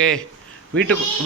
Okay.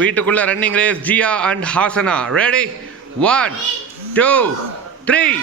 வீட்டுக்குள்ள running race Jiya and Hasana. Ready? 1 2 3.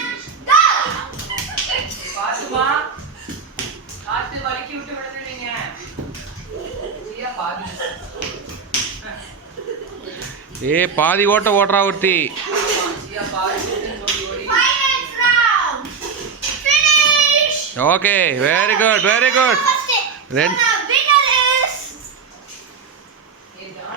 ஏ பாதி ஓட்டுறா ஒருத்தி. Okay, very good very good.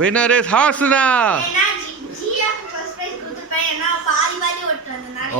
Winner is Hasana.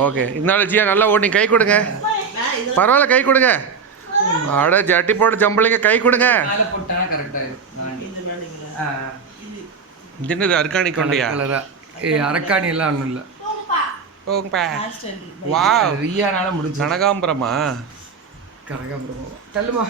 Okay, இருந்தாலும் ஜியா நல்லா ஓடி கை கொடுங்க. பரவாயில்ல, கை கொடுங்க. அட ஜட்டி போட்டு ஜம்பளிங்க, கை கொடுங்க. என்னது அரக்காணி கொண்டையா? அரக்காணி எல்லாம் ஒன்றும் இல்லை. வாவ், ரியானால முடிச்சு. கனகாம்பரமா? கனகாம்பரமா? தள்ளுமா.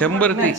செம்பருத்தி.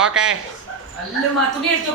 Okay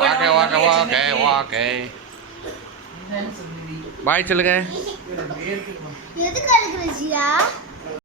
okay okay okay okay. Bye சொல்லுங்க.